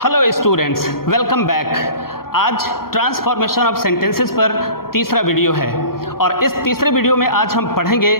Hello students, welcome back. आज transformation of sentences पर तीसरा वीडियो है और इस तीसरे वीडियो में आज हम पढ़ेंगे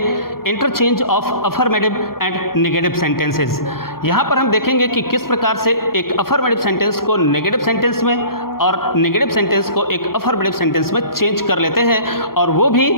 interchange of affirmative and negative sentences. यहाँ पर हम देखेंगे कि किस प्रकार से एक अफर्मेटिव सेंटेंस को नेगेटिव सेंटेंस में और नेगेटिव सेंटेंस को एक अफर्मेटिव सेंटेंस में चेंज कर लेते हैं, और वो भी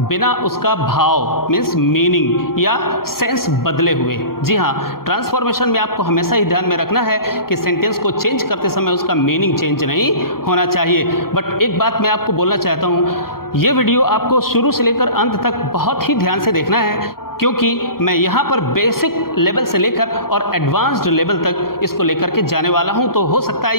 बिना उसका भाव मीन्स मीनिंग या सेंस बदले हुए। जी हाँ, ट्रांसफॉर्मेशन में आपको हमेशा ही ध्यान में रखना है कि सेंटेंस को चेंज करते समय उसका मीनिंग चेंज नहीं होना चाहिए। बट एक बात मैं आपको बोलना चाहता हूँ, ये वीडियो आपको शुरू से लेकर अंत तक बहुत ही ध्यान से देखना है, क्योंकि मैं यहाँ पर बेसिक लेवल से लेकर और एडवांस्ड लेवल तक इसको लेकर के जाने वाला हूँ। तो हो सकता है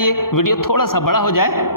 ये वीडियो थोड़ा सा बड़ा हो जाए,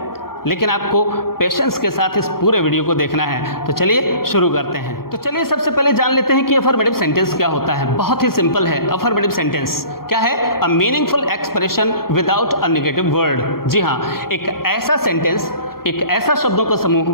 लेकिन आपको पेशेंस के साथ इस पूरे वीडियो को देखना है। तो चलिए शुरू करते हैं। तो चलिए सबसे पहले जान लेते हैं कि अफर्मेटिव सेंटेंस क्या होता है। बहुत ही सिंपल है। अफर्मेटिव सेंटेंस क्या है? A meaningful expression without a negative word. जी हाँ, एक ऐसा सेंटेंस, एक ऐसा शब्दों का समूह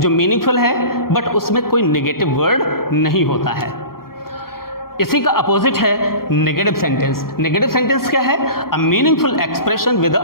जो मीनिंगफुल है बट उसमें कोई नेगेटिव वर्ड नहीं होता है। इसी का अपोजिट है नेगेटिव सेंटेंस। नेगेटिव सेंटेंस क्या है? A meaningful expression with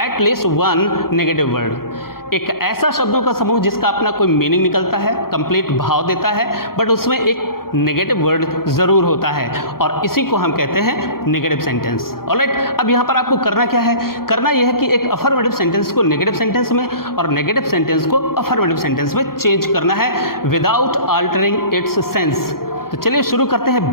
at least one negative word. एक ऐसा शब्दों का समूह जिसका अपना कोई मीनिंग निकलता है, कंप्लीट भाव देता है, बट उसमें एक नेगेटिव वर्ड जरूर होता है, और इसी को हम कहते हैं नेगेटिव सेंटेंस। ऑलराइट, अब यहाँ पर आपको करना क्या है? करना यह है कि एक अफर्मेटिव सेंटेंस को नेगेटिव सेंटेंस में और नेगेटिव सेंटेंस को अफर्मेटिव सेंटेंस में चेंज करना है विदाउट अल्टरिंग इट्स सेंस। तो चलिए शुरू करते हैं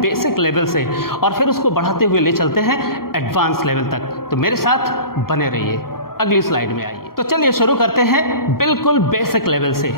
बेसिक लेवल से और फिर उसको बढ़ाते हुए ले चलते हैं एडवांस लेवल तक। तो मेरे साथ बने रहिए, अगली स्लाइड में आइए। तो चलिए शुरू करते हैं बिल्कुल बेसिक लेवल से,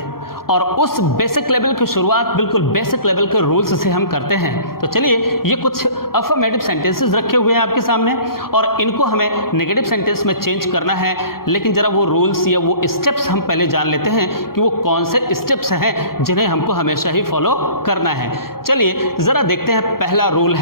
और उस बेसिक लेवल की शुरुआत बिल्कुल बेसिक लेवल के रूल्स से हम करते हैं। तो चलिए, ये कुछ अफर्मेटिव सेंटेंसेस रखे हुए हैं आपके सामने और इनको हमें नेगेटिव सेंटेंस में चेंज करना है। लेकिन जरा वो रूल्स या वो स्टेप्स हम पहले जान लेते हैं कि वो कौन से स्टेप्स हैं जिन्हें हमको हमेशा ही फॉलो करना है। चलिए जरा देखते हैं। पहला रूल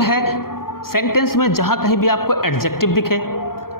है सेंटेंस में जहां कहीं भी आपको एडजेक्टिव दिखे,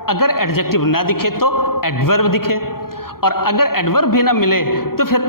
अगर एडजेक्टिव ना दिखे तो एडवर्ब दिखे, और अगर एडवर्ब भी ना मिले तो फिर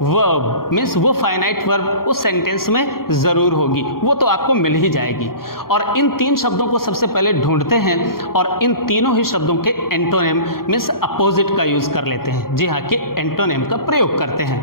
वर्ब मीन्स वो फाइनाइट वर्ब उस सेंटेंस में जरूर होगी, वो तो आपको मिल ही जाएगी। और इन तीन शब्दों को सबसे पहले ढूंढते हैं और इन तीनों ही शब्दों के एंटोनिम मीन्स अपोजिट का यूज कर लेते हैं। जी हाँ, कि एंटोनिम का प्रयोग करते हैं।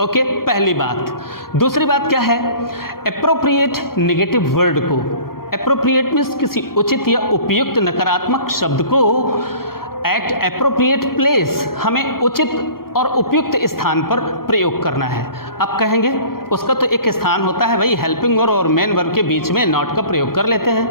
ओके, पहली बात। दूसरी बात क्या है? एप्रोप्रिएट नेगेटिव वर्ड को, एप्रोप्रिएट मीन्स किसी उचित या उपयुक्त नकारात्मक शब्द को एट एप्रोप्रिएट प्लेस हमें उचित और उपयुक्त स्थान पर प्रयोग करना है। अब कहेंगे उसका तो एक स्थान होता है भाई, हेल्पिंग वर्ब और मेन वर्ब के बीच में नॉट का प्रयोग कर लेते हैं।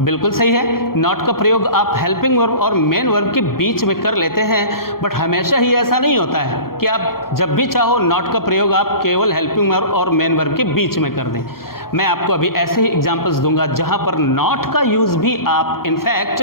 बिल्कुल सही है, नॉट का प्रयोग आप हेल्पिंग वर्ब और मेन वर्ब के बीच में कर लेते हैं, बट हमेशा ही ऐसा नहीं होता है कि आप जब भी चाहो नॉट का प्रयोग आप केवल हेल्पिंग वर्ब और मेन वर्ब के बीच में कर दें। मैं आपको अभी ऐसे ही एग्जांपल्स दूंगा जहां पर नॉट का यूज भी आप इनफैक्ट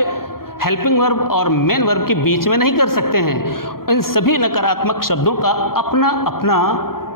हेल्पिंग वर्ब और मेन वर्ब के बीच में नहीं कर सकते हैं। इन सभी नकारात्मक शब्दों का अपना अपना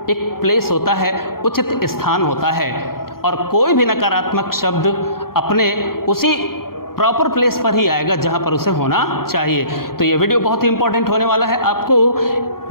एक प्लेस होता है, उचित स्थान होता है, और कोई भी नकारात्मक शब्द अपने उसी प्रॉपर प्लेस पर ही आएगा जहां पर उसे होना चाहिए। तो ये वीडियो बहुत ही इंपॉर्टेंट होने वाला है आपको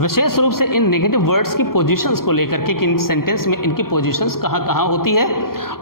विशेष रूप से इन नेगेटिव वर्ड्स की पोजीशंस को लेकर के, कि इन सेंटेंस में इनकी पोजीशंस कहां कहां होती है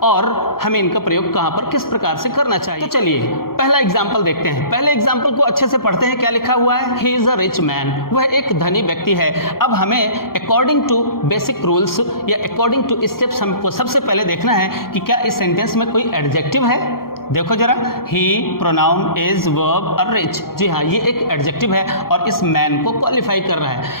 और हमें इनका प्रयोग कहां पर किस प्रकार से करना चाहिए। तो चलिए पहला एग्जाम्पल देखते हैं। पहले एग्जाम्पल को अच्छे से पढ़ते हैं। क्या लिखा हुआ है? He is a rich man, वह एक धनी व्यक्ति है। अब हमें अकॉर्डिंग टू बेसिक रूल्स या अकॉर्डिंग टू स्टेप्स हमको सबसे पहले देखना है कि क्या इस सेंटेंस में कोई एडजेक्टिव है। देखो जरा, he pronoun is verb a rich. जी हाँ, ये एक एडजेक्टिव है और इस मैन को क्वालिफाई कर रहा है।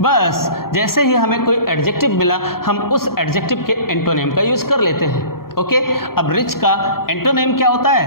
बस जैसे ही हमें कोई एडजेक्टिव मिला, हम उस एडजेक्टिव के एंटोनिम का यूज कर लेते हैं। ओके, अब रिच का एंटोनिम क्या होता है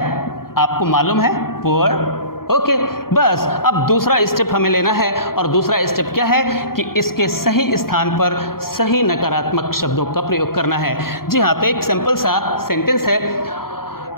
आपको मालूम है? पुअर। ओके, बस अब दूसरा स्टेप हमें लेना है, और दूसरा स्टेप क्या है कि इसके सही स्थान पर सही नकारात्मक शब्दों का प्रयोग करना है। जी हाँ, तो एक सिंपल सा सेंटेंस है।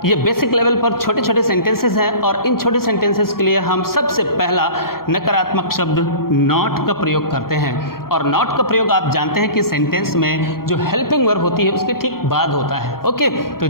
ये बेसिक लेवल पर छोटे छोटे सेंटेंसेस हैं, और इन छोटे सेंटेंसेस के लिए हम सबसे पहला नकारात्मक शब्द नॉट का प्रयोग करते हैं। और नॉट का प्रयोग आप जानते हैं कि सेंटेंस में जो हेल्पिंग वर्ब होती है उसके ठीक बाद होता है। ओके, तो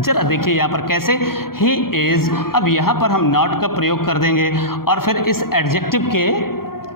जरा देखिए यहाँ पर कैसे, ही इज। अब यहाँ पर हम नॉट का प्रयोग कर देंगे और फिर इस एडजेक्टिव के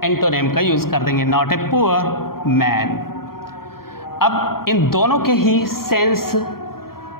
एंटोनिम का यूज कर देंगे, नॉट ए पुअर मैन। अब इन दोनों के ही सेंस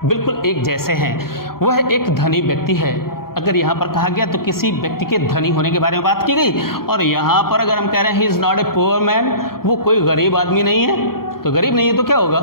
बिल्कुल एक जैसे हैं। वह एक धनी व्यक्ति है, अगर यहाँ पर कहा गया तो किसी व्यक्ति के धनी होने के बारे में बात की गई, और यहाँ पर अगर हम कह रहे हैं he is not a poor man, वो कोई गरीब आदमी नहीं है, तो गरीब नहीं है तो क्या होगा,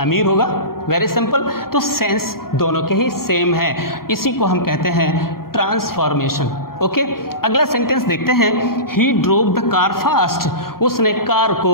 अमीर होगा। Very simple. तो सेंस दोनों के ही सेम है, इसी को हम कहते हैं ट्रांसफॉर्मेशन। ओके, अगला सेंटेंस देखते हैं। ही ड्रोव द कार फास्ट, उसने कार को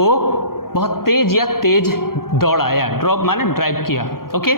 बहुत तेज या तेज दौड़ाया। ड्रॉप माने ड्राइव किया। ओके,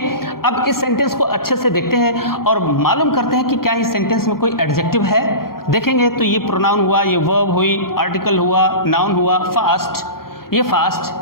अब इस सेंटेंस को अच्छे से देखते हैं और मालूम करते हैं कि क्या इस सेंटेंस में कोई एडजेक्टिव है। देखेंगे तो ये प्रोनाउन हुआ, ये वर्ब हुई, आर्टिकल हुआ, नाउन हुआ। फास्ट, ये फास्ट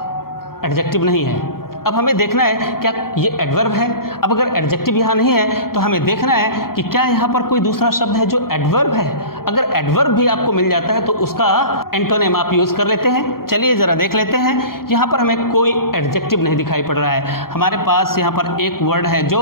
एडजेक्टिव नहीं है। अब हमें देखना है क्या ये एडवर्ब है। अब अगर एडजेक्टिव यहाँ नहीं है तो हमें देखना है कि क्या यहाँ पर कोई दूसरा शब्द है जो एडवर्ब है। अगर एडवर्ब भी आपको मिल जाता है तो उसका एंटोनिम आप यूज कर लेते हैं। चलिए जरा देख लेते हैं। यहाँ पर हमें कोई एडजेक्टिव नहीं दिखाई पड़ रहा है, हमारे पास यहाँ पर एक वर्ड है जो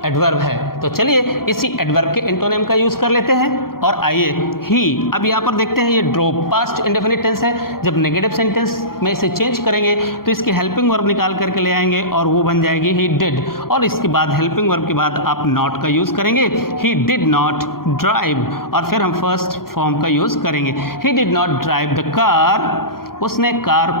एडवर्ब है। तो चलिए इसी एडवर्ब के एंटोनिम का यूज कर लेते हैं और आइए ही। अब यहाँ पर देखते हैं ये ड्रोव पास्ट इंडेफिनिट टेंस है। जब नेगेटिव सेंटेंस में इसे चेंज करेंगे तो इसकी हेल्पिंग वर्ब निकाल करके ले आएंगे और वो बन जाएगी ही डिड, और इसके बाद हेल्पिंग वर्ब के बाद आप नॉट का यूज करेंगे। ही डिड नॉट ड्राइव, और फिर हम फर्स्ट फॉर्म का यूज करेंगे। He did not drive the car, उसने कार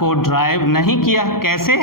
को ड्राइव नहीं किया। कैसे?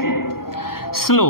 स्लो।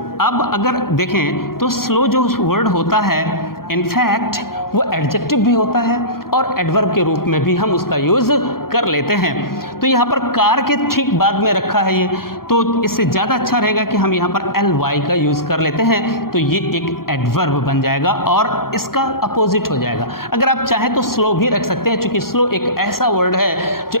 अब अगर देखें तो स्लो जो वर्ड होता है इनफैक्ट वो एडजेक्टिव भी होता है और एडवर्ब के रूप में भी हम उसका यूज कर लेते हैं। तो यहाँ पर कार के ठीक बाद में रखा है ये, तो इससे ज़्यादा अच्छा रहेगा कि हम यहाँ पर ly का यूज कर लेते हैं, तो ये एक एडवर्ब बन जाएगा और इसका अपोजिट हो जाएगा। अगर आप चाहें तो स्लो भी रख सकते हैं, क्योंकि स्लो एक ऐसा वर्ड है जो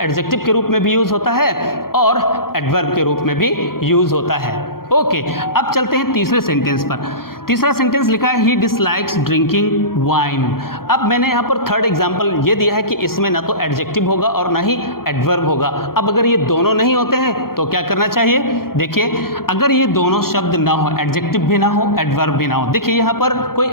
एडजेक्टिव के रूप में भी यूज होता है और एडवर्ब के रूप में भी यूज होता है। ओके, अब चलते हैं तीसरे सेंटेंस पर। तीसरा सेंटेंस लिखा है ही डिसलाइक्स ड्रिंकिंग वाइन। अब मैंने यहाँ पर थर्ड एग्जांपल ये दिया है कि इसमें ना तो एडजेक्टिव होगा और ना ही एडवर्ब होगा। अब अगर ये दोनों नहीं होते हैं तो क्या करना चाहिए? देखिए, अगर ये दोनों शब्द ना हो, एडजेक्टिव भी ना हो, एडवर्ब भी ना हो। देखिए यहाँ पर कोई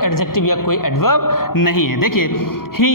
एडजेक्टिव या कोई एडवर्ब नहीं है। देखिए ही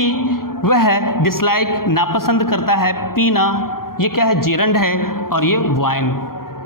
वह है, डिसलाइक नापसंद करता है, पीना ये क्या है? जेरंड है, और ये वाइन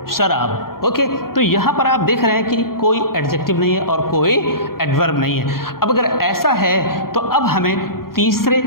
शराब। ओके, तो यहां पर आप देख रहे हैं कि कोई एडजेक्टिव नहीं है और कोई एडवर्ब नहीं है। अब अगर ऐसा है तो अब हमें तीसरे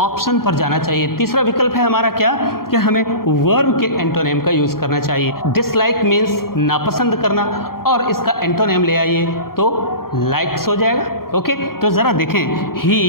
ऑप्शन पर जाना चाहिए। तीसरा विकल्प है हमारा क्या कि हमें वर्ब के एंटोनिम का यूज करना चाहिए। डिसलाइक मीन्स नापसंद करना, और इसका एंटोनिम ले आइए तो लाइक्स हो जाएगा। ओके, तो जरा देखें, ही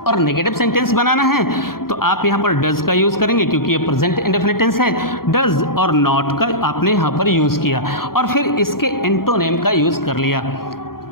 और नेगेटिव सेंटेंस बनाना है तो आप यहाँ पर डज का यूज करेंगे क्योंकि ये प्रेजेंट इंडेफिनिट टेंस है। डज और नॉट का आपने यहाँ पर यूज किया और फिर इसके एंटोनिम का यूज कर लिया,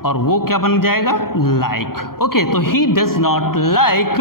और वो क्या बन जाएगा? लाइक। ओके, तो he does not like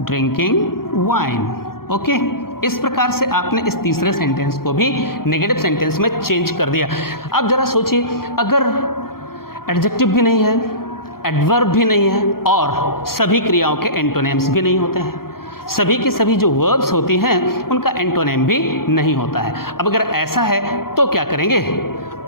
drinking wine. Okay, इस प्रकार से आपने इस तीसरे सेंटेंस को भी नेगेटिव सेंटेंस में चेंज कर दिया। अब जरा सोचिए, अगर एडजेक्टिव भी नहीं है, एडवर्ब भी नहीं है और सभी क्रियाओं के एंटोनिम्स भी नहीं होते हैं, सभी की सभी जो वर्ब्स होती हैं उनका एंटोनिम भी नहीं होता है। अब अगर ऐसा है तो क्या करेंगे?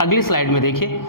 अगली स्लाइड में देखिए।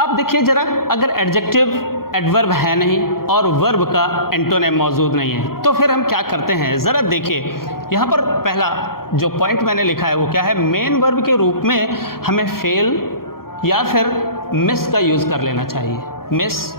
अब देखिए जरा, अगर एडजेक्टिव एडवर्ब है नहीं और वर्ब का एंटोनिम मौजूद नहीं है तो फिर हम क्या करते हैं? जरा देखिए, यहाँ पर पहला जो पॉइंट मैंने लिखा है वो क्या है? मेन वर्ब के रूप में हमें फेल या फिर मिस का यूज कर लेना चाहिए। मिस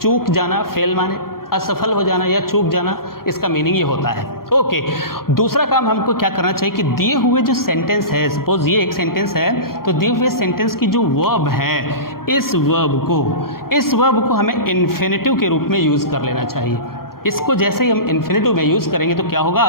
चूक जाना, फेल माने असफल हो जाना या चूक जाना, इसका मीनिंग ये होता है। ओके, दूसरा काम हमको क्या करना चाहिए कि दिए हुए जो सेंटेंस है, सपोज ये एक सेंटेंस है, तो दिए हुए सेंटेंस की जो वर्ब है, इस वर्ब को हमें इन्फिनेटिव के रूप में यूज कर लेना चाहिए। इसको जैसे ही हम इन्फिनेटिव में यूज करेंगे तो क्या होगा?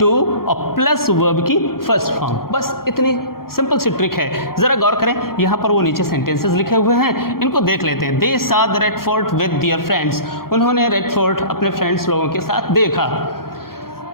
टू और प्लस वर्ब की फर्स्ट फॉर्म। बस इतनी सिंपल सी ट्रिक है। जरा गौर करें, यहाँ पर वो नीचे सेंटेंसेस लिखे हुए हैं, इनको देख लेते हैं। They saw the red fort with their friends, उन्होंने रेड फोर्ट अपने फ्रेंड्स लोगों के साथ देखा।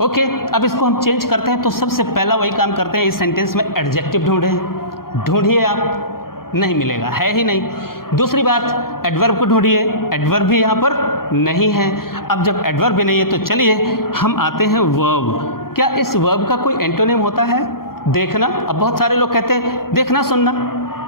ओके, अब इसको हम चेंज करते हैं तो सबसे पहला वही काम करते हैं, इस सेंटेंस में एडजेक्टिव ढूंढिए आप, नहीं मिलेगा, है ही नहीं। दूसरी बात, एडवर्ब को ढूंढिए, एडवर्ब भी यहाँ पर नहीं है। अब जब एडवर्ब भी नहीं है तो चलिए हम आते हैं वर्ब। क्या इस वर्ब का कोई एंटोनिम होता है? देखना। अब बहुत सारे लोग कहते हैं देखना सुनना,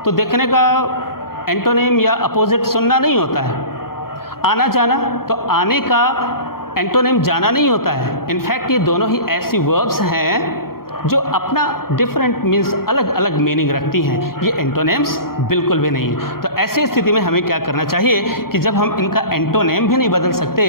तो देखने का एंटोनिम या अपोजिट सुनना नहीं होता है। आना जाना, तो आने का एंटोनिम जाना नहीं होता है। इनफैक्ट ये दोनों ही ऐसी वर्ब्स हैं जो अपना डिफरेंट मीन्स अलग अलग मीनिंग रखती हैं, ये एंटोनेम्स बिल्कुल भी नहीं है। तो ऐसी स्थिति में हमें क्या करना चाहिए कि जब हम इनका एंटोनेम भी नहीं बदल सकते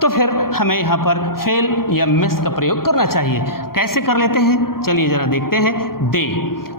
तो फिर हमें यहाँ पर फेल या मिस का प्रयोग करना चाहिए। कैसे कर लेते हैं, चलिए जरा देखते हैं। दे,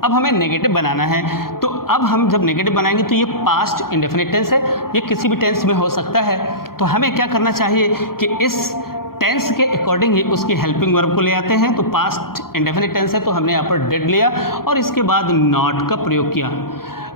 अब हमें नेगेटिव बनाना है, तो अब हम जब नेगेटिव बनाएंगे तो ये पास्ट इंडेफिनिट टेंस है, ये किसी भी टेंस में हो सकता है। तो हमें क्या करना चाहिए कि इस टेंस के अकॉर्डिंग ही उसकी हेल्पिंग वर्ब को ले आते हैं। तो पास्ट इंडेफिनिट टेंस है तो हमने यहाँ पर डिड लिया और इसके बाद नॉट का प्रयोग किया।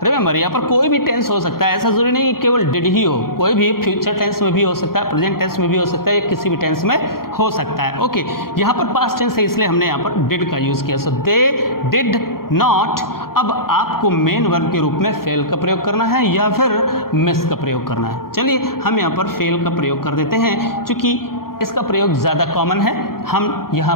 रिमेंबर, यहाँ पर कोई भी टेंस हो सकता है, ऐसा जरूरी नहीं कि केवल डिड ही हो, कोई भी फ्यूचर टेंस में भी हो सकता है, प्रेजेंट टेंस में भी हो सकता है, किसी भी टेंस में हो सकता है। ओके, यहाँ पर पास्ट टेंस है इसलिए हमने यहाँ पर डिड का यूज किया। सो दे डिड नॉट। अब आपको मेन वर्ब के रूप में फेल का प्रयोग करना है या फिर मिस का प्रयोग करना है। चलिए हम यहाँ पर फेल का प्रयोग कर देते हैं, क्योंकि इसका प्रयोग ज़्यादा कॉमन है, हम यहाँ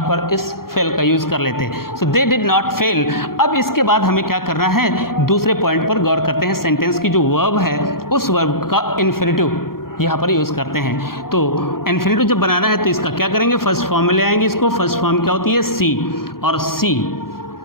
पर इस फेल का यूज़ कर लेते हैं। सो दे डिड नॉट फेल। अब इसके बाद हमें क्या करना है, दूसरे पॉइंट पर गौर करते हैं। सेंटेंस की जो वर्ब है उस वर्ब का इन्फिनिटिव यहाँ पर यूज़ करते हैं। तो इन्फिनिटिव जब बनाना है तो इसका क्या करेंगे, फर्स्ट फॉर्म में ले आएंगे इसको। फर्स्ट फॉर्म क्या होती है, सी, और सी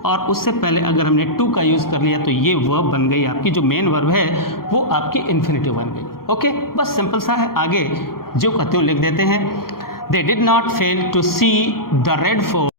और उससे पहले अगर हमने टू का यूज़ कर लिया तो ये वर्ब बन गई आपकी, जो मेन वर्ब है वो आपकी इन्फिनिटिव बन गई। ओके, बस सिंपल सा है। आगे जो कहते हो लिख देते हैं। They did not fail to see the red fort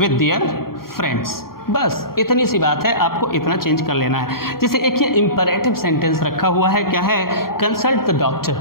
with their friends। बस इतनी सी बात है, आपको इतना चेंज कर लेना है। जैसे एक ये इंपरेटिव सेंटेंस रखा हुआ है, क्या है, कंसल्ट द डॉक्टर,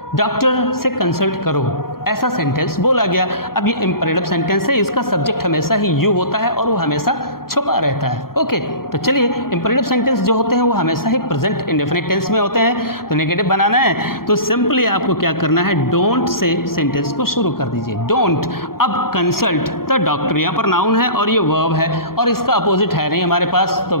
डॉक्टर से कंसल्ट करो, ऐसा सेंटेंस बोला गया। अब ये इंपरेटिव सेंटेंस है, इसका सब्जेक्ट हमेशा ही यू होता है और वो हमेशा छुपा रहता है। ओके, तो चलिए इंपरेटिव सेंटेंस जो होते हैं वो हमेशा ही प्रेजेंट इंडेफिनिट टेंस में होते हैं। तो नेगेटिव बनाना है तो सिंपली आपको क्या करना है, डोंट से सेंटेंस को शुरू कर दीजिए, डोंट। अब कंसल्ट द डॉक्टर, यहाँ पर नाउन है और ये वर्ब है और इसका अपोजिट है नहीं हमारे पास, तो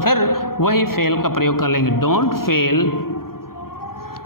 फिर वही फेल का प्रयोग कर लेंगे।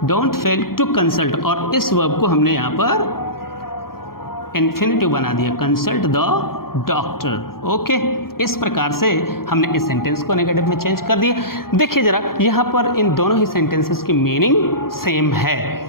डोंट फेल टू कंसल्ट, और इस वर्ब को हमने यहाँ पर इन्फिनिटिव बना दिया, कंसल्ट द डॉक्टर। ओके, इस प्रकार से हमने इस सेंटेंस को नेगेटिव में चेंज कर दिया। देखिए जरा, यहाँ पर इन दोनों ही सेंटेंसेस की मीनिंग सेम है।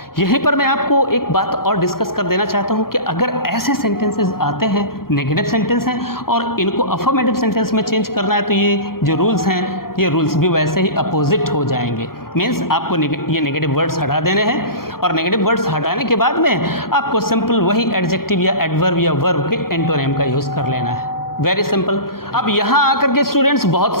यहीं पर मैं आपको एक बात और डिस्कस कर देना चाहता हूँ कि अगर ऐसे सेंटेंसेस आते हैं, नेगेटिव सेंटेंस हैं और इनको अफर्मेटिव सेंटेंस में चेंज करना है, तो ये जो रूल्स हैं ये रूल्स भी वैसे ही अपोजिट हो जाएंगे। मीन्स आपको ये नेगेटिव वर्ड्स हटा देने हैं और नेगेटिव वर्ड्स हटाने के बाद में आपको सिंपल वही एडजेक्टिव या एडवर्ब या वर्ब के एंटोनिम का यूज़ कर लेना है। Very simple. अब यहाँ आकर के स्टूडेंट्स बहुत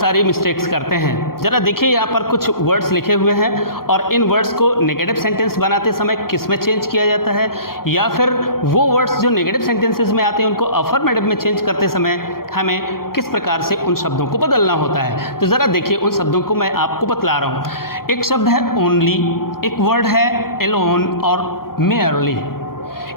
सारी मिस्टेक्स करते हैं। जरा देखिए, यहाँ पर कुछ वर्ड्स लिखे हुए हैं और इन वर्ड्स को नेगेटिव सेंटेंस बनाते समय किस में चेंज किया जाता है, या फिर वो वर्ड्स जो नेगेटिव सेंटेंसेस में आते हैं उनको अफर्मेटिव में चेंज करते समय हमें किस प्रकार से उन शब्दों को बदलना होता है। तो ज़रा देखिए, उन शब्दों को मैं आपको बतला रहा हूँ। एक शब्द है ओनली, एक वर्ड है एलोन और मेयरली।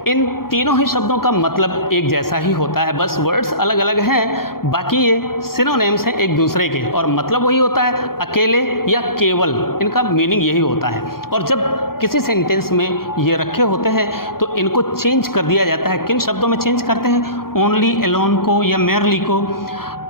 इन तीनों ही शब्दों का मतलब एक जैसा ही होता है, बस वर्ड्स अलग अलग हैं, बाकी ये सिनोनिम्स हैं एक दूसरे के, और मतलब वही होता है, अकेले या केवल, इनका मीनिंग यही होता है। और जब किसी सेंटेंस में ये रखे होते हैं तो इनको चेंज कर दिया जाता है। किन शब्दों में चेंज करते हैं, ओनली, एलोन को या मेयरली को।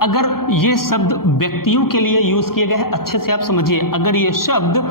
अगर ये शब्द व्यक्तियों के लिए यूज़ किए गए हैं, अच्छे से आप समझिए, अगर ये शब्द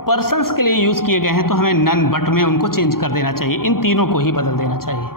पर्सन्स के लिए यूज़ किए गए हैं तो हमें नन बट में उनको चेंज कर देना चाहिए, इन तीनों को ही बदल देना चाहिए।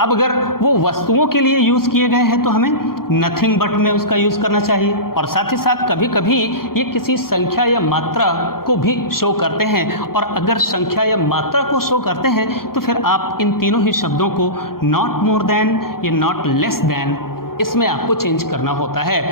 अब अगर वो वस्तुओं के लिए यूज़ किए गए हैं तो हमें नथिंग बट में उसका यूज़ करना चाहिए। और साथ ही साथ कभी कभी ये किसी संख्या या मात्रा को भी शो करते हैं, और अगर संख्या या मात्रा को शो करते हैं तो फिर आप इन तीनों ही शब्दों को नॉट मोर देन या नॉट लेस देन, इसमें आपको चेंज करना होता है।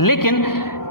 लेकिन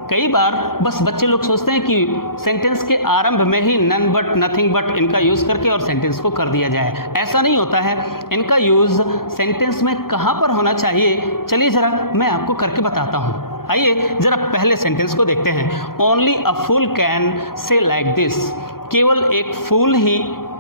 कई बार बस बच्चे लोग सोचते हैं कि सेंटेंस के आरंभ में ही नन बट, नथिंग बट इनका यूज़ करके और सेंटेंस को कर दिया जाए। ऐसा नहीं होता है। इनका यूज़ सेंटेंस में कहाँ पर होना चाहिए, चलिए ज़रा मैं आपको करके बताता हूँ। आइए ज़रा पहले सेंटेंस को देखते हैं। Only a fool can say like this, केवल एक फूल ही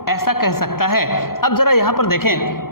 ऐसा कह सकता है। अब ज़रा यहाँ पर देखें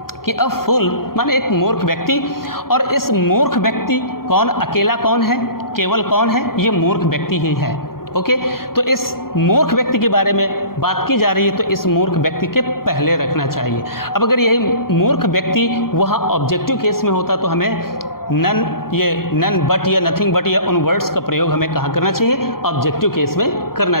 कि अ फूल माने एक मूर्ख व्यक्ति, और इस मूर्ख व्यक्ति कौन, अकेला कौन है, केवल कौन है, ये मूर्ख व्यक्ति ही है। ओके, तो इस मूर्ख व्यक्ति के बारे में बात की जा रही है तो इस मूर्ख व्यक्ति के पहले रखना चाहिए। अब अगर यही मूर्ख व्यक्ति वहाँ ऑब्जेक्टिव केस में होता तो हमें नन, ये नन बट या नथिंग बट या उन वर्ड्स का प्रयोग हमें कहाँ करना चाहिए? ऑब्जेक्टिव केस में करना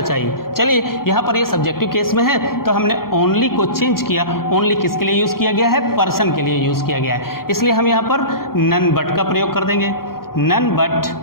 चाहिए। चलिए यहाँ पर ये सब्जेक्टिव केस में है तो हमने ओनली को चेंज किया। ओनली किसके लिए यूज़ किया गया है? पर्सन के लिए यूज़ किया गया है, इसलिए हम यहाँ पर नन बट का प्रयोग कर देंगे। नन बट,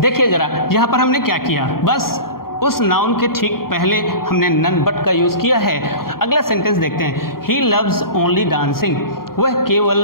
देखिए जरा यहाँ पर हमने क्या किया, बस उस नाउन के ठीक पहले हमने नन बट का यूज किया है। अगला सेंटेंस देखते हैं। ही लव्स ओनली डांसिंग, वह केवल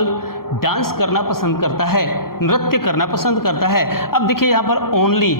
डांस करना पसंद करता है, नृत्य करना पसंद करता है। अब देखिए यहाँ पर ओनली,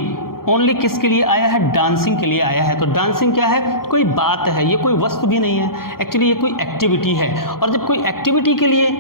ओनली किसके लिए आया है? डांसिंग के लिए आया है। तो डांसिंग क्या है? कोई बात है, ये कोई वस्तु भी नहीं है, एक्चुअली ये कोई एक्टिविटी है। और जब कोई एक्टिविटी के लिए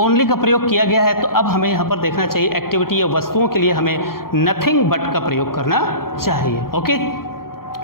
ओनली का प्रयोग किया गया है तो अब हमें यहाँ पर देखना चाहिए एक्टिविटी या वस्तुओं के लिए हमें नथिंग बट का प्रयोग करना चाहिए। ओके,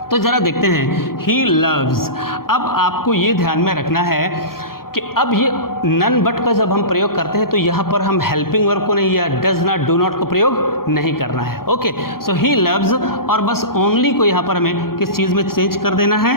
तो जरा देखते हैं। ही लव्स, अब आपको ये ध्यान में रखना है कि अब ये नन बट का जब हम प्रयोग करते हैं तो यहाँ पर हम हेल्पिंग वर्ब को नहीं या डज नॉट, डू नॉट को प्रयोग नहीं करना है। ओके, सो ही लव्स, और बस ओनली को यहाँ पर हमें किस चीज़ में चेंज कर देना है?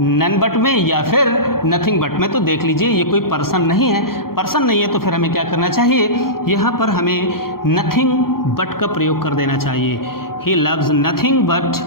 नन बट में या फिर नथिंग बट में। तो देख लीजिए ये कोई पर्सन नहीं है, पर्सन नहीं है तो फिर हमें क्या करना चाहिए? यहाँ पर हमें नथिंग बट का प्रयोग कर देना चाहिए। He loves nothing but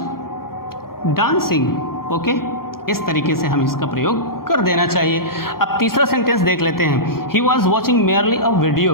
dancing. Okay, इस तरीके से हम इसका प्रयोग कर देना चाहिए। अब तीसरा सेंटेंस देख लेते हैं। He was watching merely a video,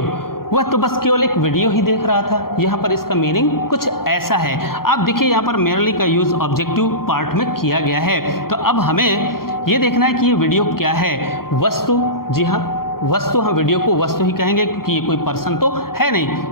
वह तो बस केवल एक वीडियो ही देख रहा था। यहाँ पर इसका मीनिंग कुछ ऐसा है। आप देखिए यहाँ पर मेयरली का यूज ऑब्जेक्टिव पार्ट में किया गया है। तो अब हमें ये देखना है कि ये वीडियो क्या है? वस्तु, जी हाँ वस्तु, हम वीडियो को वस्तु ही कहेंगे क्योंकि ये कोई पर्सन तो है नहीं।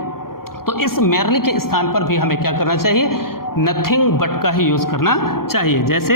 तो इस मेयरली के स्थान पर भी हमें क्या करना चाहिए? नथिंग बट का ही यूज करना चाहिए। जैसे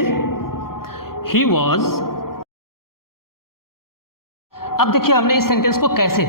ही वॉज, अब देखिए हमने इस सेंटेंस को कैसे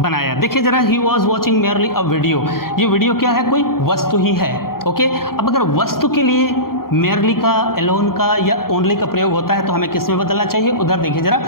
बनाया, देखिए जरा। He was watching merely a video, ये वीडियो क्या है? कोई वस्तु ही है। ओके, अब अगर वस्तु के लिए मेयरली का, एलोन का या ओनली का प्रयोग होता है तो हमें किस में बदलना चाहिए? उधर देखिए जरा,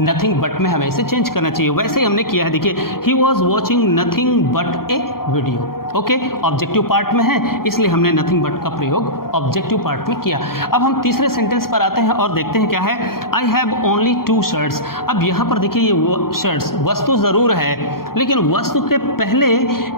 नथिंग बट में हमें इसे चेंज करना चाहिए। वैसे ही हमने किया है, देखिए he was watching nothing but A video. Okay, objective part में है इसलिए हमने नथिंग बट का प्रयोग ऑब्जेक्टिव पार्ट में किया। अब हम तीसरे सेंटेंस पर आते हैं और देखते हैं क्या है। I have only 2 shirts. अब यहाँ पर देखिए ये शर्ट्स वस्तु जरूर है लेकिन वस्तु के पहले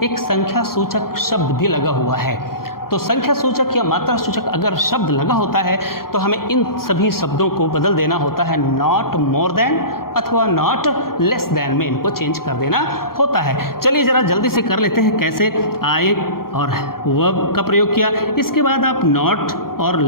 एक संख्या सूचक शब्द भी लगा हुआ है। तो संख्या सूचक या मात्रा सूचक अगर शब्द लगा होता है तो हमें इन सभी शब्दों को बदल देना होता है नॉट मोर देन अथवा नॉट लेस देन में इनको चेंज कर देना होता है। चलिए जरा जल्दी से कर लेते हैं कैसे। आई और वर्ब का प्रयोग किया, इसके बाद आप नॉट और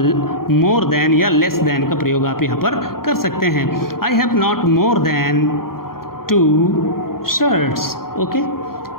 मोर देन या लेस देन का प्रयोग आप यहाँ पर कर सकते हैं। I have not more than 2 shirts. Okay,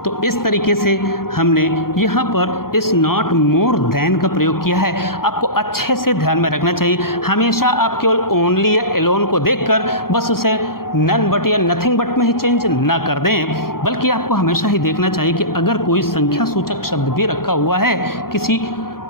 तो इस तरीके से हमने यहाँ पर इस नॉट मोर देन का प्रयोग किया है। आपको अच्छे से ध्यान में रखना चाहिए, हमेशा आप केवल ओनली या एलोन को देखकर बस उसे नन बट या नथिंग बट में ही चेंज ना कर दें, बल्कि आपको हमेशा ही देखना चाहिए कि अगर कोई संख्या सूचक शब्द भी रखा हुआ है किसी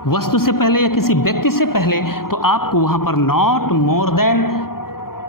वस्तु से पहले या किसी व्यक्ति से पहले तो आपको वहाँ पर नॉट मोर देन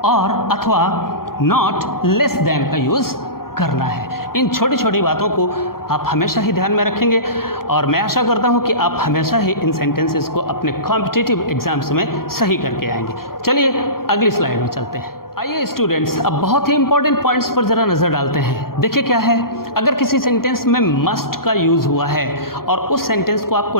और अथवा नॉट लेस देन का यूज़ करना है। इन छोटी छोटी बातों को आप हमेशा ही ध्यान में रखेंगे और मैं आशा करता हूं कि आप हमेशा ही इन सेंटेंसेस को अपने कॉम्पिटिटिव एग्जाम्स में सही करके आएंगे। चलिए अगली स्लाइड में चलते हैं। आइए स्टूडेंट्स, अब बहुत ही इंपॉर्टेंट पॉइंट्स पर जरा नजर डालते हैं। देखिए क्या है, अगर किसी सेंटेंस में मस्ट का यूज हुआ है और उस सेंटेंस को आपको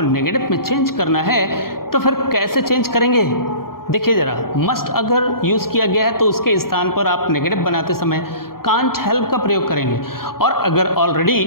नेगेटिव में चेंज करना है तो फिर कैसे चेंज करेंगे? देखिए जरा, मस्ट अगर यूज किया गया है तो उसके स्थान पर आप नेगेटिव बनाते समय कांट हेल्प का प्रयोग करेंगे, और अगर ऑलरेडी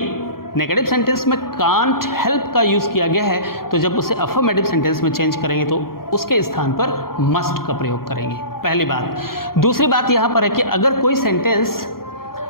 नेगेटिव सेंटेंस में कांट हेल्प का यूज किया गया है तो जब उसे अफर्मेटिव सेंटेंस में चेंज करेंगे तो उसके स्थान पर मस्ट का प्रयोग करेंगे। पहली बात। दूसरी बात यहाँ पर है कि अगर कोई सेंटेंस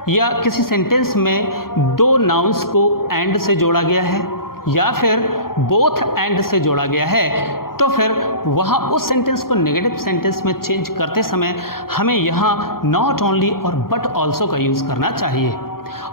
या किसी सेंटेंस में 2 नाउन्स को एंड से जोड़ा गया है या फिर बोथ एंड से जोड़ा गया है तो फिर वहाँ उस सेंटेंस को नेगेटिव सेंटेंस में चेंज करते समय हमें यहाँ नॉट ओनली और बट ऑल्सो का यूज़ करना चाहिए,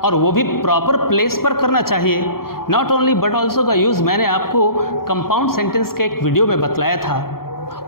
और वो भी प्रॉपर प्लेस पर करना चाहिए। नॉट ओनली बट ऑल्सो का यूज़ मैंने आपको कंपाउंड सेंटेंस के एक वीडियो में बतलाया था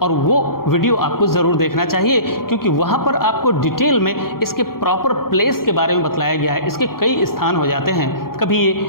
और वो वीडियो आपको ज़रूर देखना चाहिए क्योंकि वहाँ पर आपको डिटेल में इसके प्रॉपर प्लेस के बारे में बतलाया गया है। इसके कई स्थान हो जाते हैं, कभी ये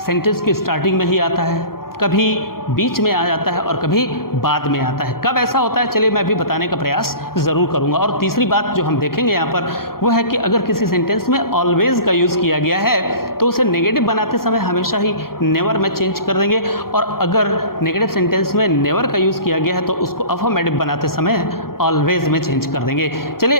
सेंटेंस की स्टार्टिंग में ही आता है, कभी बीच में आ जाता है और कभी बाद में आता है। कब ऐसा होता है चलिए मैं अभी बताने का प्रयास ज़रूर करूँगा। और तीसरी बात जो हम देखेंगे यहाँ पर वो है कि अगर किसी सेंटेंस में ऑलवेज का यूज़ किया गया है तो उसे नेगेटिव बनाते समय हमेशा ही नेवर में चेंज कर देंगे, और अगर नेगेटिव सेंटेंस में नेवर का यूज़ किया गया है तो उसको अफर्मेटिव बनाते समय ऑलवेज में चेंज कर देंगे। चलिए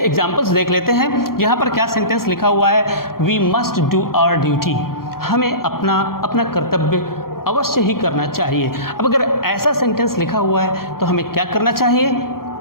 एग्जाम्पल्स देख लेते हैं। यहाँ पर क्या सेंटेंस लिखा हुआ है, we must do our duty, हमें अपना कर्तव्य अवश्य ही करना चाहिए। अब अगर ऐसा सेंटेंस लिखा हुआ है तो हमें क्या करना चाहिए,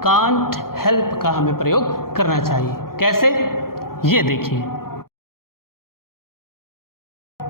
कांट हेल्प का हमें प्रयोग करना चाहिए। कैसे, ये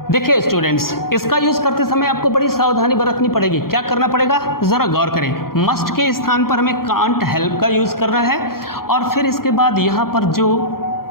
देखिए स्टूडेंट्स, इसका यूज करते समय आपको बड़ी सावधानी बरतनी पड़ेगी। क्या करना पड़ेगा, जरा गौर करें। मस्ट के स्थान पर हमें कांट हेल्प का यूज करना है, और फिर इसके बाद यहाँ पर जो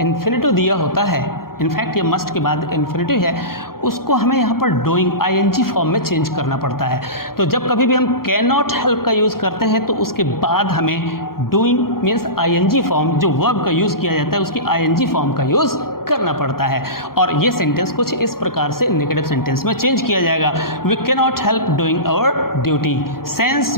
इन्फिनिटिव दिया होता है, इनफैक्ट ये मस्ट के बाद इन्फिनिटिव है, उसको हमें यहाँ पर डूइंग आईएनजी फॉर्म में चेंज करना पड़ता है। तो जब कभी भी हम कैन नॉट हेल्प का यूज़ करते हैं तो उसके बाद हमें डूइंग मीन्स आईएनजी फॉर्म, जो वर्ब का यूज़ किया जाता है उसकी आईएनजी फॉर्म का यूज़ करना पड़ता है। और ये सेंटेंस कुछ इस प्रकार से नेगेटिव सेंटेंस में चेंज किया जाएगा, we can not help doing our duty. Sense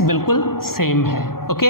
बिल्कुल सेम है। ओके,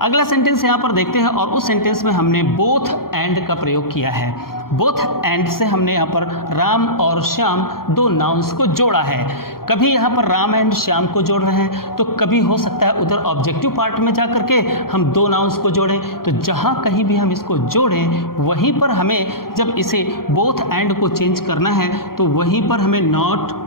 अगला सेंटेंस यहाँ पर देखते हैं, और उस सेंटेंस में हमने बोथ एंड का प्रयोग किया है। बोथ एंड से हमने यहाँ पर राम और श्याम दो नाउन्स को जोड़ा है। कभी यहाँ पर राम एंड श्याम को जोड़ रहे हैं तो कभी हो सकता है उधर ऑब्जेक्टिव पार्ट में जा करके हम दो नाउन्स को जोड़ें। तो जहाँ कहीं भी हम इसको जोड़ें वहीं पर हमें, जब इसे बोथ एंड को चेंज करना है तो वहीं पर हमें नॉट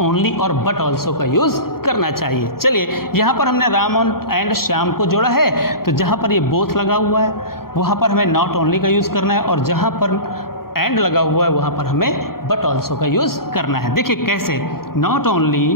ओनली और बट ऑल्सो का यूज करना चाहिए। चलिए यहाँ पर हमने राम एंड श्याम को जोड़ा है, तो जहाँ पर ये बोथ लगा हुआ है वहाँ पर हमें नॉट ओनली का यूज करना है, और जहाँ पर एंड लगा हुआ है वहाँ पर हमें बट ऑल्सो का यूज करना है। देखिए कैसे, नॉट ओनली,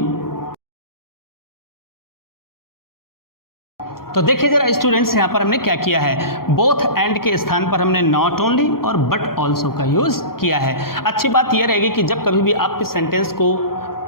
तो देखिए जरा स्टूडेंट्स, यहाँ पर हमने क्या किया है, बोथ एंड के स्थान पर हमने नॉट ओनली और बट ऑल्सो का यूज किया है। अच्छी बात यह रहेगी कि जब कभी भी आप इस सेंटेंस को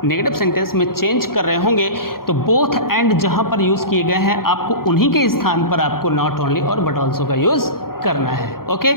नेगेटिव सेंटेंस में चेंज कर रहे होंगे तो बोथ एंड जहां पर यूज किए गए हैं आपको उन्हीं के स्थान पर आपको नॉट ओनली और बट ऑल्सो का यूज करना है। ओके,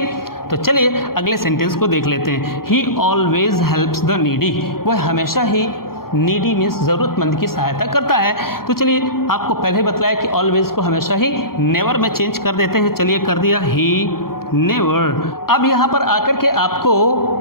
तो चलिए अगले सेंटेंस को देख लेते हैं। ही ऑलवेज हेल्प्स द नीडी, वह हमेशा ही नीडी मीन्स जरूरतमंद की सहायता करता है। तो चलिए आपको पहले बताया कि ऑलवेज को हमेशा ही नेवर में चेंज कर देते हैं। चलिए कर दिया, ही नेवर। अब यहाँ पर आकर के आपको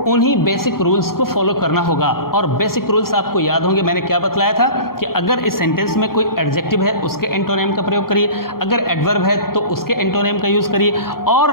उन्हीं बेसिक रूल्स को फॉलो करना होगा, और बेसिक रूल्स आपको याद होंगे। मैंने क्या बतलाया था कि अगर इस सेंटेंस में कोई एडजेक्टिव है उसके एंटोनिम का प्रयोग करिए, अगर एडवर्ब है तो उसके एंटोनिम का यूज करिए, और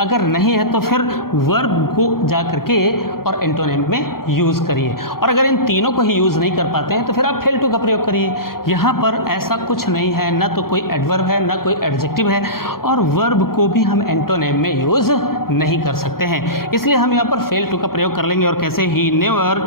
अगर नहीं है तो फिर वर्ब को जा करके और एंटोनिम में यूज करिए। और अगर इन तीनों को ही यूज नहीं कर पाते हैं तो फिर आप फेल टू का प्रयोग करिए। यहाँ पर ऐसा कुछ नहीं है, ना तो कोई एडवर्ब है ना कोई एडजेक्टिव है, और वर्ब को भी हम एंटोनिम में यूज नहीं कर सकते हैं, इसलिए हम यहाँ पर फेल टू का प्रयोग कर लेंगे। और कैसे, ही नेवर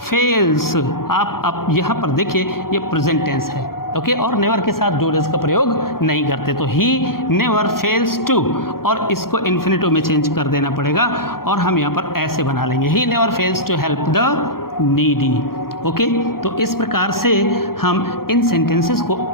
फेल्स। आप यहाँ पर देखिए ये प्रेजेंट टेंस है, ओके, और नेवर के साथ डू डज का प्रयोग नहीं करते। तो ही नेवर फेल्स टू, और इसको इन्फिनिटिव में चेंज कर देना पड़ेगा, और हम यहाँ पर ऐसे बना लेंगे, he never fails to help the needy. Okay, तो इस प्रकार से हम इन सेंटेंसेस को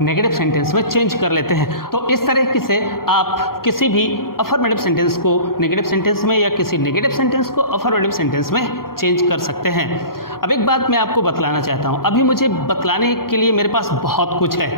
नेगेटिव सेंटेंस में चेंज कर लेते हैं। तो इस तरीके से आप किसी भी अफर्मेटिव सेंटेंस को नेगेटिव सेंटेंस में या किसी नेगेटिव सेंटेंस को अफर्मेटिव सेंटेंस में चेंज कर सकते हैं। अब एक बात मैं आपको बतलाना चाहता हूँ, अभी मुझे बतलाने के लिए मेरे पास बहुत कुछ है,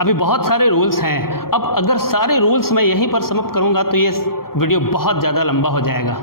अभी बहुत सारे रूल्स हैं। अब अगर सारे रूल्स मैं यहीं पर समाप्त करूँगा तो ये वीडियो बहुत ज़्यादा लंबा हो जाएगा।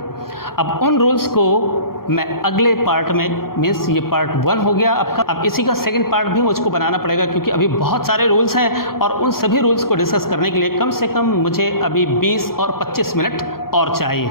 अब उन रूल्स को मैं अगले पार्ट में, मीन्स ये पार्ट 1 हो गया आपका, अब इसी का सेकंड पार्ट भी मुझको बनाना पड़ेगा, क्योंकि अभी बहुत सारे रूल्स हैं और उन सभी रूल्स को डिस्कस करने के लिए कम से कम मुझे अभी 20 और 25 मिनट और चाहिए।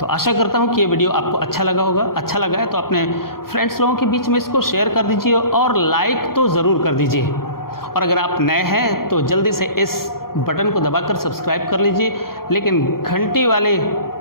तो आशा करता हूँ कि ये वीडियो आपको अच्छा लगा होगा। अच्छा लगा है तो अपने फ्रेंड्स लोगों के बीच में इसको शेयर कर दीजिए और लाइक तो ज़रूर कर दीजिए। और अगर आप नए हैं तो जल्दी से इस बटन को दबाकर सब्सक्राइब कर लीजिए, लेकिन घंटी वाले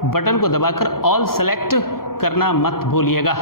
बटन को दबाकर ऑल सेलेक्ट करना मत भूलिएगा।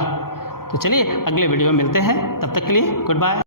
तो चलिए अगले वीडियो में मिलते हैं, तब तक के लिए गुड बाय।